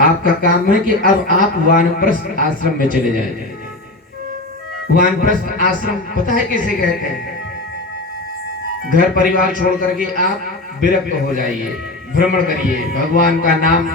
आपका काम है कि अब आप वानप्रस्थ आश्रम में चले जाएं। वानप्रस्थ आश्रम पता है किसे कहते हैं? घर परिवार छोड़ करके आप विरक्त हो जाइए, भ्रमण करिए, भगवान का नाम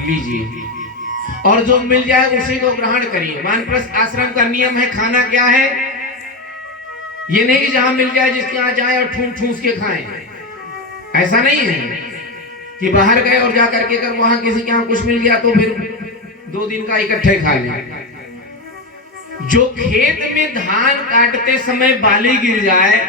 लीजिए और जो मिल जाए उसी को ग्रहण करिए। वानप्रस्थ आश्रम का नियम है, खाना क्या है? ये नहीं कि जहां मिल जाए जिसके यहाँ जाए और ठूस ठूस के खाएं। ऐसा नहीं है कि बाहर गए और जाकर के कर वहां किसी के यहाँ कुछ मिल गया तो फिर 2 दिन का इकट्ठे खा लिया। जो खेत में धान काटते समय बाली गिर जाए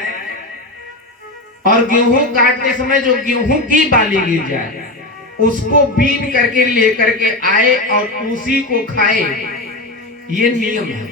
और गेहूं काटते समय जो गेहूं की बाली गिर जाए उसको बीन करके लेकर के आए और उसी को खाए, ये नियम है।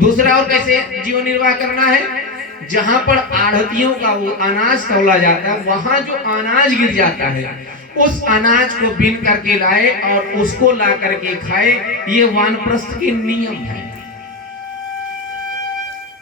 दूसरा और कैसे जीवन निर्वाह करना है? जहां पर आढ़तियों का वो अनाज तौला जाता है वहां जो अनाज गिर जाता है उस अनाज को बीन करके लाए और उसको ला करके खाए, ये वानप्रस्थ के नियम है।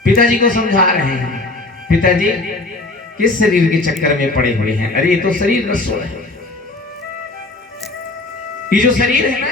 पिताजी को समझा रहे हैं, पिताजी किस शरीर के चक्कर में पड़े हुए हैं? अरे ये तो शरीर रसोड़ है, ये जो शरीर है ना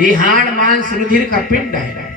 ये हाड़ मांस रुधिर का पिंड है।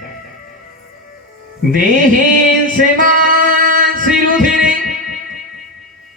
देहि से मांस रुधिर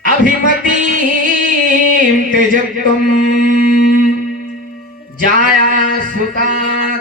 अभिमति त्यजक्तुम जाया सुता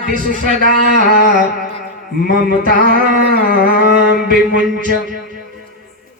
दिशु सदा ममता विमुंच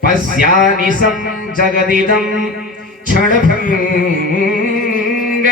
पश्यानि सम जगदिदं क्षणभंग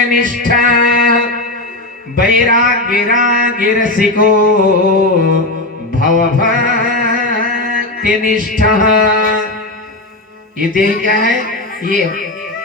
निष्ठा वैराग्यरागिरसिको भवभक्ति निष्ठा। ये देह क्या है? ये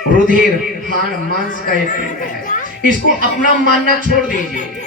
रुधिर हाड़ मांस का एक पिंड है। इसको अपना मानना छोड़ दीजिए।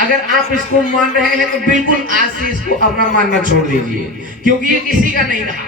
अगर आप इसको मान रहे हैं तो बिल्कुल आज से इसको अपना मानना छोड़ दीजिए, क्योंकि ये किसी का नहीं रहा।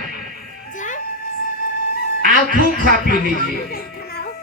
आप खूब खा पी लीजिए।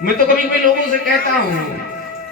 मैं तो कभी कभी लोगों से कहता हूँ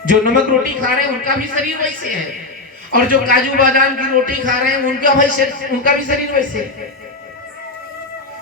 जो नमक रोटी खा रहे हैं उनका भी शरीर वैसे है, और जो काजू बादाम की रोटी खा रहे हैं उनका भी शरीर वैसे है।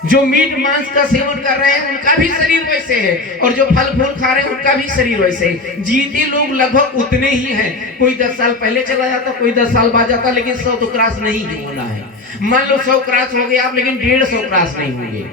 जो मीट मांस का सेवन कर रहे हैं उनका भी शरीर वैसे है, और जो फल फूल खा रहे हैं उनका भी शरीर वैसे है। जीते लोग लगभग उतने ही हैं। कोई 10 साल पहले चला जाता, कोई 10 साल बाद जाता, लेकिन 100 तो क्रॉस नहीं होना है। मान लो 100 क्रॉस हो गए आप, लेकिन 150 क्रॉस नहीं होंगे।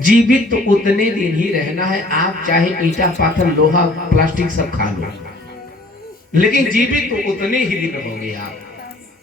जीवित तो उतने दिन ही रहना है। आप चाहे ईटा पाथर लोहा प्लास्टिक सब खा लो, लेकिन जीवित तो उतने ही दिन रहोगे आप।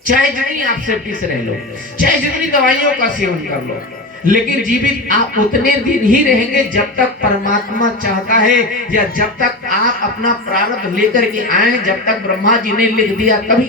चाहे जितनी आप सेफ्टी से रह लो, चाहे जितनी दवाइयों का सेवन कर लो, लेकिन जीवित आप उतने दिन ही रहेंगे जब तक परमात्मा चाहता है, या जब तक आप अपना प्रारब्ध लेकर के आए। जब तक ब्रह्मा जी ने लिख दिया तभी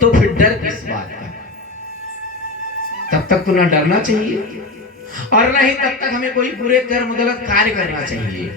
तो फिर डर किस बात का? तब तक तो ना डरना चाहिए और ना ही तब तक हमें कोई बुरे कर्म गलत कार्य करना चाहिए।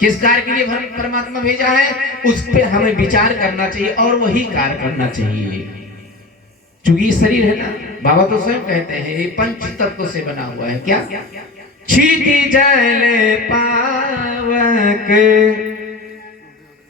किस कार्य के लिए परमात्मा भेजा है उस पे हमें विचार करना चाहिए और वही कार्य करना चाहिए। चूंकि शरीर है ना, बाबा तो स्वयं कहते हैं ये पंच तत्व से बना हुआ है। क्या? क्षिति जल पावक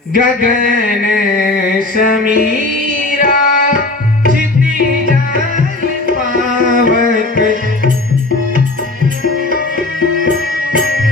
गगन समीरा, क्षिति जल पावक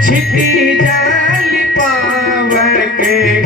क्षिति जल पावक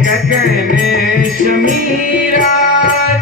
गगन समीरा,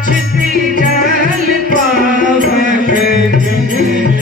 क्षिति जल पावक गगन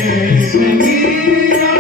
समीरा,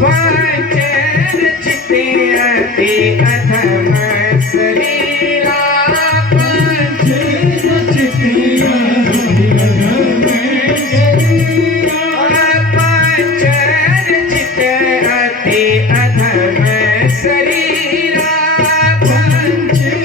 पंचर चिते अति अधम शरीरा, पंचर चिते अति अधम शरीरा, पंचर चिते अति अधम शरीरा, पंचर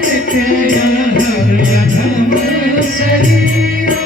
चिते अधम शरीरा।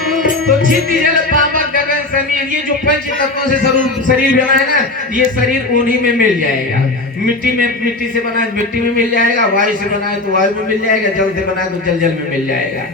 तो क्षिति जल पावक गगन समीर, ये जो पंच तत्वों से शरीर बना है ना, ये शरीर उन्हीं में मिल जाएगा। मिट्टी से बना है मिट्टी में मिल जाएगा, वायु से बना है तो वायु में मिल जाएगा, जल से बना है तो जल में मिल जाएगा।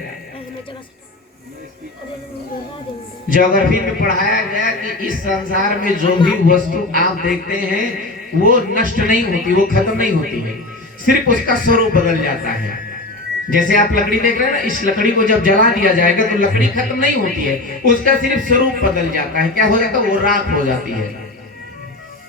ज्योग्राफी में पढ़ाया गया कि इस संसार में जो भी वस्तु आप देखते हैं वो नष्ट नहीं होती, वो खत्म नहीं होती है, सिर्फ उसका स्वरूप बदल जाता है। जैसे आप लकड़ी देख रहे हैं ना, इस लकड़ी को जब जला दिया जाएगा तो लकड़ी खत्म नहीं होती है, उसका सिर्फ स्वरूप बदल जाता है। क्या हो जाता है? वो राख हो जाती है।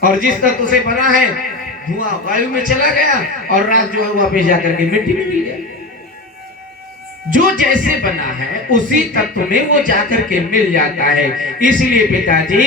और जिस तत्व से बना है धुआं वायु में चला गया और राख जो है वापस जाकर के मिट्टी में मिल गया। जो जैसे बना है उसी तत्व में वो जाकर के मिल जाता है। इसलिए पिताजी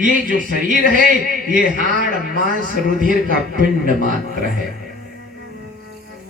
ये जो शरीर है ये हाड़ मांस रुधिर का पिंड मात्र है,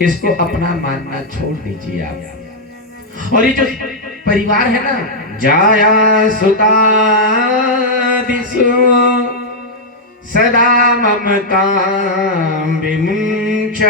इसको अपना मानना छोड़ दीजिए आप। और ये जो परिवार है ना, जाया सुता दिसु सदा ममता विमुंच,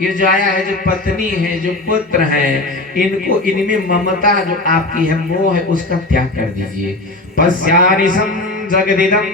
ये जो आया है, जो पत्नी है, जो पुत्र है, इनको इनमें ममता जो आपकी है, मोह है, उसका त्याग कर दीजिए। पश्यानिसं जगदिदं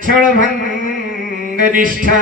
क्षणभंग निष्ठा,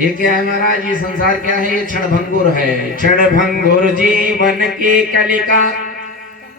ये क्या है महाराज, ये संसार क्या है, ये क्षणभंगुर है। क्षणभंगुर जीवन की कलिका,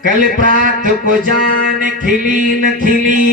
कल प्रात को जान खिली न खिली,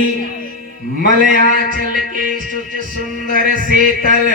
मलयाचल के सुच सुंदर शीतल,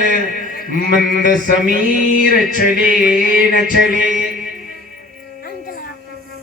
मंद समीर चले न चले।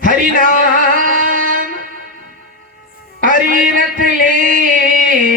हरि नाम हरि रट ले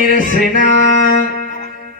रसना,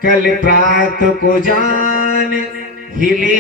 कल प्रात को जान हिले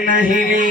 न हिले।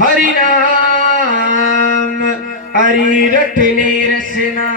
हरि नाम हरि रट ले रसना,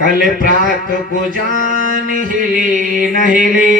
कल प्रात को जान हिले न हिले।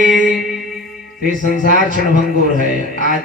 ये संसार क्षणभंगुर है, आज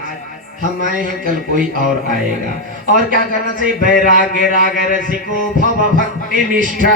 हम आए हैं, कल कोई और आएगा। और क्या करना चाहिए, वैराग्य राग रसिको भव भक्ति निष्ठा,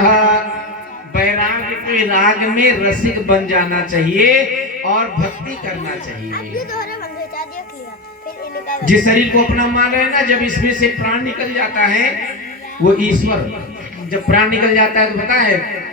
वैराग्य के राग में रसिक बन जाना चाहिए और भक्ति करना चाहिए। जिस शरीर को अपना मान रहे हैं ना, जब इसमें से प्राण निकल जाता है, वो ईश्वर जब प्राण निकल जाता है तो पता है,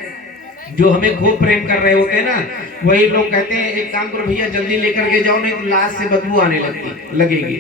जो हमें खूब प्रेम कर रहे होते हैं ना, वही लोग कहते हैं एक काम करो भैया जल्दी लेकर के जाओ, नहीं तो लाश से बदबू आने लगेगी।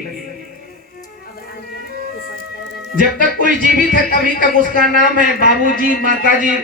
जब तक कोई जीवित है तभी तक उसका नाम है बाबूजी, माताजी,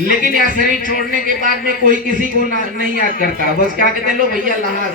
लेकिन यह शरीर छोड़ने के बाद में कोई किसी को नहीं याद करता। बस क्या कहते हैं लोग, भैया लाश।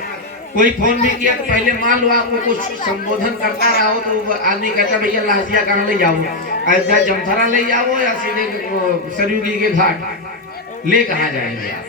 कोई फोन भी किया तो पहले मान लो आपको कुछ संबोधन करता रहा हो तो आदमी कहता भैया लाशिया कहाँ ले जाओ, अयोध्या जमथरा ले जाओ या सीधे सरयू के घाट ले कहा जाएंगे आप।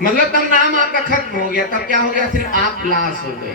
मतलब तब नाम आपका खत्म हो गया, तब क्या हो गया, सिर्फ आप लाश हो गए।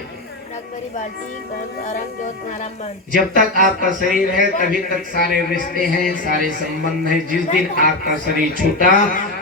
जब तक आपका शरीर है तभी तक सारे रिश्ते हैं, सारे संबंध हैं। जिस दिन आपका शरीर छूटा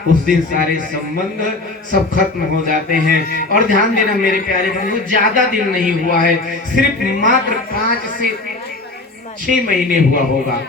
उस दिन सारे संबंध सब खत्म हो जाते हैं। और ध्यान देना मेरे प्यारे बंधु, ज्यादा दिन नहीं हुआ है, सिर्फ मात्र 5 से 6 महीने हुआ होगा।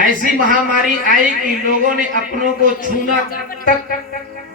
ऐसी महामारी आई कि लोगों ने अपनों को छूना तक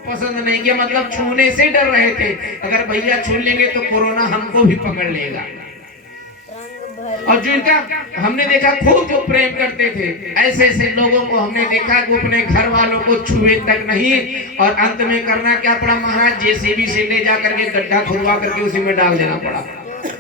पसंद नहीं किया, मतलब छूने से डर रहे थे, अगर भैया छू लेंगे तो कोरोना हमको भी पकड़ लेगा। और जिनका हमने देखा खूब जो प्रेम करते थे, ऐसे ऐसे लोगों को हमने देखा कि अपने घर वालों को छुए तक नहीं, और अंत में करना क्या पड़ा महाराज, जेसीबी से ले जाकर के गड्ढा खुदवा करके उसी में डाल देना पड़ा।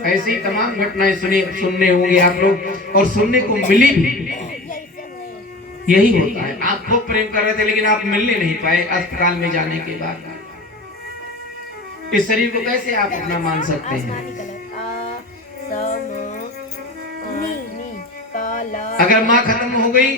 ऐसी तमाम घटनाएं सुनने होंगे आप लोग, और सुनने को मिली भी। यही होता है, आप खूब प्रेम कर रहे थे लेकिन आप मिलने नहीं पाए अस्पताल में जाने के बाद। इस शरीर को कैसे आप अपना मान सकते हैं? अगर माँ खत्म हो गई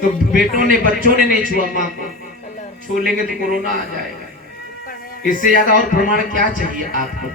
तो बेटों ने, बच्चों ने नहीं छुआ माँ को, छू लेंगे तो कोरोना आ जाएगा। इससे ज्यादा और प्रमाण क्या चाहिए आपको?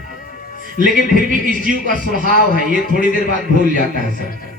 लेकिन फिर भी इस जीव का स्वभाव है, ये थोड़ी देर बाद भूल जाता है सर।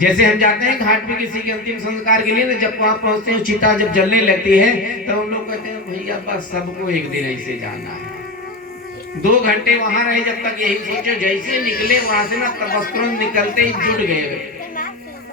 जैसे हम जाते हैं घाट पे किसी के अंतिम संस्कार के लिए ना, जब वहां पहुंचते हैं चिता जब जलने लगती है तब हम लोग कहते हैं भैया बस सबको एक दिन ऐसे जाना है। 2 घंटे वहां रहे, जब तक यही सोचो, जैसे निकले वहां से ना तब वस्त्रों निकलते ही जुट गए।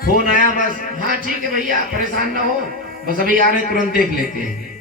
फोन आया, बस हाँ ठीक है भैया परेशान ना हो, बस अभी आ रहे तुरंत देख लेते हैं।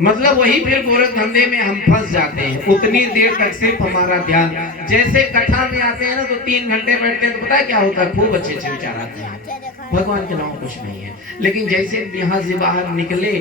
मतलब वही फिर गोरख धंधे में हम फंस जाते हैं। उतनी देर तक सिर्फ हमारा ध्यान, जैसे कथा में आते हैं ना तो 3 घंटे बैठते हैं तो पता है क्या होता है, खूब अच्छे विचार आते हैं, भगवान के नाम कुछ नहीं है। लेकिन जैसे यहाँ से बाहर निकले,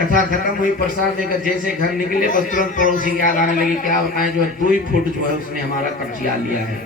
कथा खत्म हुई, प्रसाद देकर जैसे घर निकले, बस तुरंत पड़ोसी की याद आने लगी, क्या बताएं जो है 2 फुट जो है उसने हमारा कब्जा लिया है,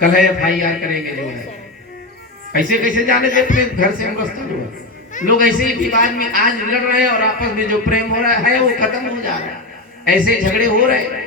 कल FIR करेंगे जो है। ऐसे कैसे जाने देते घर से हम रास्ता जो है। लोग ऐसे ही विवाद में आज लड़ रहे हैं और आपस में जो प्रेम हो रहा है वो खत्म हो जा रहा है, ऐसे झगड़े हो रहे हैं।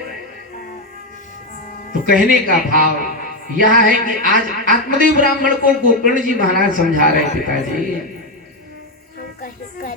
तो कहने का भाव यह है कि आज आत्मदेव ब्राह्मण को गोकर्ण जी महाराज समझा रहे, पिताजी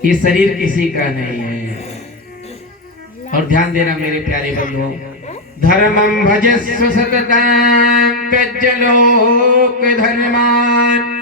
ये शरीर किसी का नहीं है। और ध्यान देना मेरे प्यारे बंधुओं, धर्मं भजस्व सततं त्यज्य लोक धर्मान्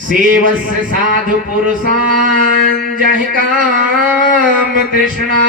सेवस्य साधु पुरुषान् जहि काम तृष्णा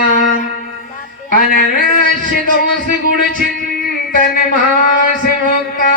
अनन्य दोष गुण चिंतन मास मुक्ता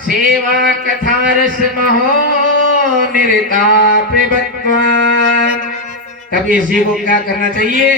सेवा कथा रस महो निरताप बत्वान। तब इस जीव को क्या करना चाहिए?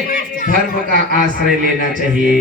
धर्म का आश्रय लेना चाहिए।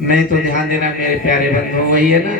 नहीं तो ध्यान देना मेरे प्यारे बंधुओं, वही है ना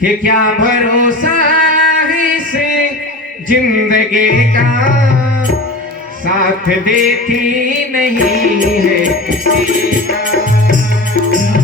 कि क्या भरोसा है इस जिंदगी का, साथ देती नहीं है किसी का।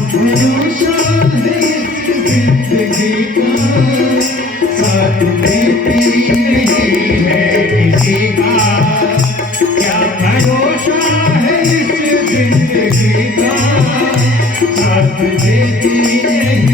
भरोसा है इस जिंदगी का, साथ देती नहीं है किसी का। क्या भरोसा है इस जिंदगी का, साथ देती नहीं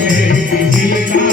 है किसी का।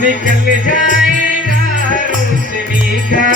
निकल जाएगा रोशनी का,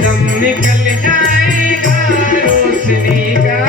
दम निकल जाएगा रोशनी का,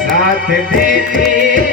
साथ देते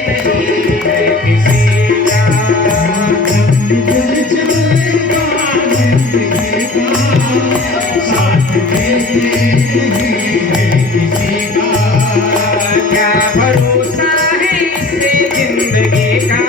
नहीं है किसी का। दम निकल जाएगा जिंदगी का, साथ देते नहीं है किसी का। क्या भरोसा है इस जिंदगी का,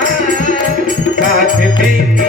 साथ देते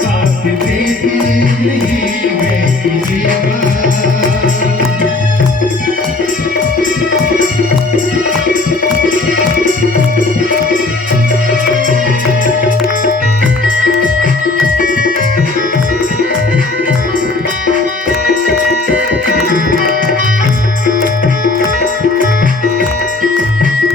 साथ देती नहीं है किसी का।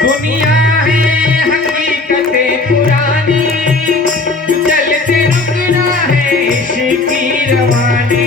दुनिया है हकीकत पुरानी, चलते रवानी।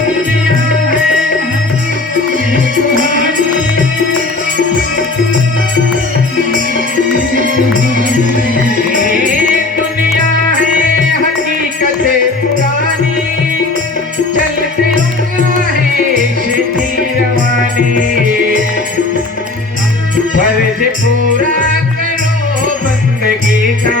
फर्ज पूरा करो बंदगी का,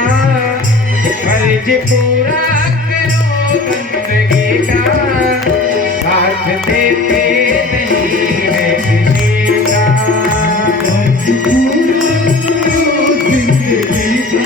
फर्ज पूरा करो बंदगी का, साथ देते नहीं है किसी का। फर्ज पूरा करो जिंदगी का,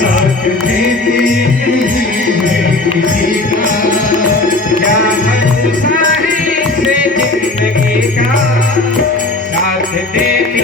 साथ देते नहीं है किसी का। क्या भरोसा है इस जिंदगी का, साथ देती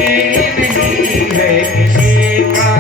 नहीं है किसी का।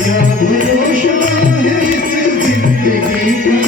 क्या भरोसा है इस जिंदगी का,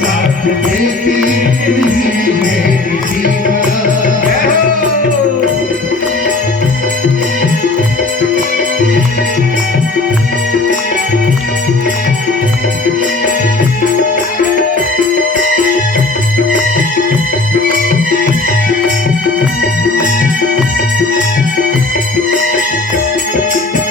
साथ देती नहीं है किसी का।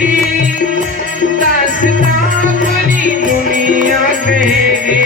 रहेगी, दास्तां पूरी दुनिया कहेगी।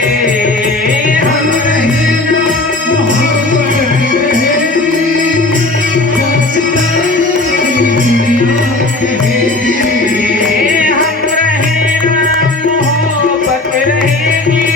हम रहना मोहब्बत रहेगी, दास्तां पूरी दुनिया कहेगी। हम रहना मोहब्बत रहेगी,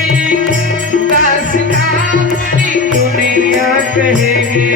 दास्तां पूरी दुनिया कहेगी।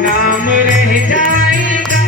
नाम रह जाएगा,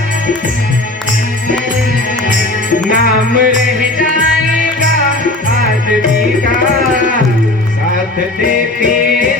नाम रह जाएगा आदमी का, साथ देते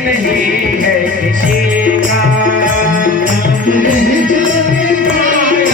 नहीं है किसी का। नाम रह जाएगा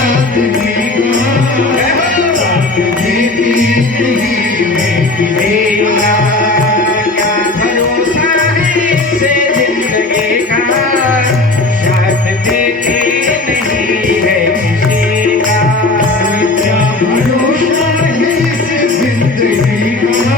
आदमी का, साथ देते नहीं है किसी का। क्या भरोसा है इससे जिंदगी का, साथ देते नहीं है किसी का। क्या भरोसा है इस जिंदगी का,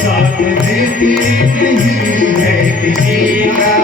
साथ देते नहीं है किसी का।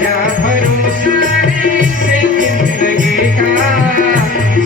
क्या भरोसा है इस जिंदगी का,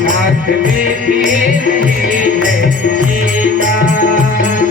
साथ देते नहीं है किसी का।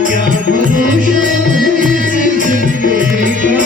क्या भरोसा है इस जिंदगी का,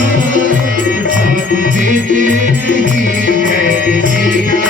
साथ देते नहीं है किसी का।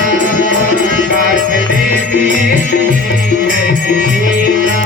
साथ देते नहीं है किसी का,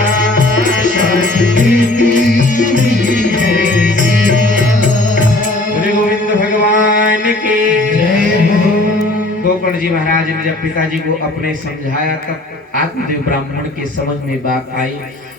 साथ देते नहीं है किसी का। श्री गोविंद भगवान की जय हो। गोकर्ण जी महाराज ने जब पिताजी को अपने समझाया तब आत्मदेव ब्राह्मण के समझ में बात आई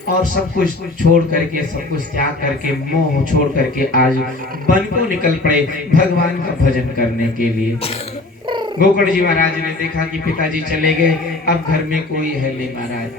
और सब कुछ छोड़ करके, सब कुछ त्याग करके, मोह छोड़ करके आज वन को निकल पड़े भगवान का भजन करने के लिए। गोकर्ण जी महाराज ने देखा कि पिताजी चले गए, अब घर में कोई है नहीं महाराज।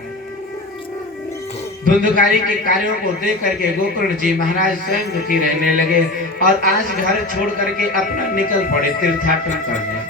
धुंधकारी के कार्यों को देख करके गोकर्ण जी महाराज स्वयं दुखी रहने लगे और आज घर छोड़ करके अपना निकल पड़े तीर्थाटन करने।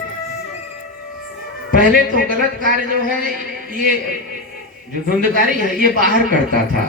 पहले तो गलत कार्य जो है ये जो धुंधकारी है ये बाहर करता था,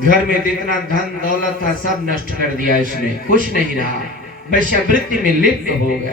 घर में जितना धन दौलत था सब नष्ट कर दिया इसने, कुछ नहीं रहा, वैश्यावृत्ति में लिप्त हो गया।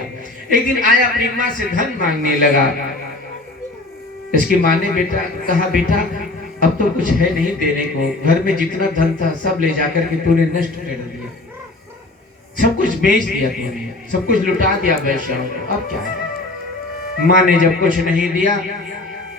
एक दिन आया अपनी माँ से धन मांगने लगा। इसकी माँ ने कहा बेटा अब तो कुछ है नहीं देने को, घर में जितना धन था सब ले जाकर के तूने नष्ट कर दिया, सब कुछ बेच दिया तूने, सब कुछ लुटा दिया वैश्याओं को, अब क्या है। माँ ने जब कुछ नहीं दिया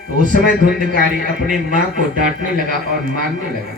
तो उस समय धुंधकारी अपने माँ को डांटने लगा और मारने लगा।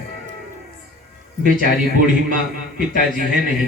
बेचारी बूढ़ी माँ, पिताजी है नहीं।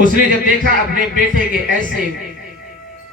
उसने जब देखा अपने बेटे के ऐसे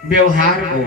व्यवहार को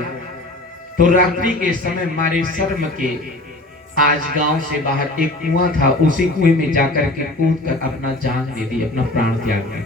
तो रात्रि के समय मारे शर्म के आज गांव से बाहर एक कुआं था, उसी कुएं में जाकर के कूद कर अपना जान दे दी, अपना प्राण त्याग दिया।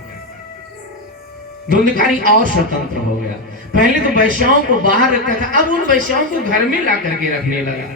धुंधकारी और स्वतंत्र हो गया। पहले तो वैश्याओं को बाहर रखता था, अब उन वैश्याओं को घर में ला करके रखने लगा।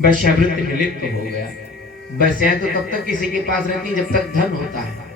वैश्यावृत्ति में लिप्त हो गया। वैश्याएं तो तब तक किसी के पास रहती जब तक धन होता है,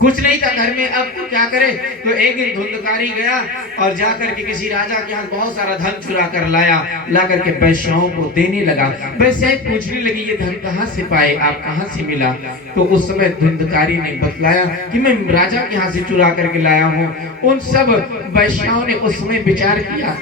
कुछ नहीं था घर में, अब तो क्या करे। तो एक दिन धुंधकारी गया और जाकर के किसी राजा के यहाँ बहुत सारा धन चुरा कर लाया, ला करके वैश्याओं को देने लगा। वैश्याएं पूछने लगी ये धन कहाँ से पाए, आप कहाँ से मिला। तो उस समय धुंधकारी ने बतलाया कि मैं राजा के यहाँ से चुरा करके लाया हूँ। उन सब वैश्याओं ने उस समय विचार किया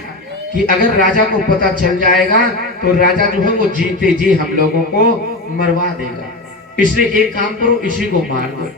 कि अगर राजा को पता चल जाएगा तो राजा जो है वो जीते जी हम लोगों को मरवा देगा, इसलिए एक काम करो इसी को मार दो।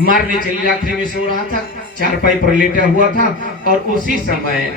मारने चली, रात्रि में सो रहा था, चारपाई पर लेटा हुआ था और उसी समय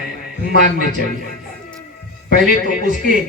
मारने चली। पहले तो उसके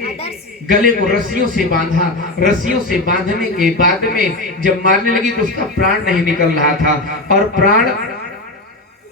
गले को रस्सियों से बांधा, रस्सियों से बांधने के बाद में जब मारने लगी तो उसका प्राण नहीं निकल रहा था। और प्राण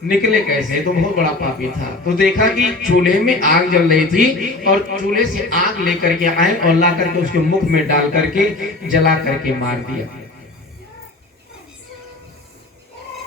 निकले कैसे, तो बहुत बड़ा पापी था। तो देखा कि चूल्हे में आग जल रही थी और चूल्हे से आग लेकर के आए और ला करके उसके मुख में डाल करके जला करके मार दिया,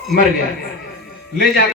मर गया। ले जा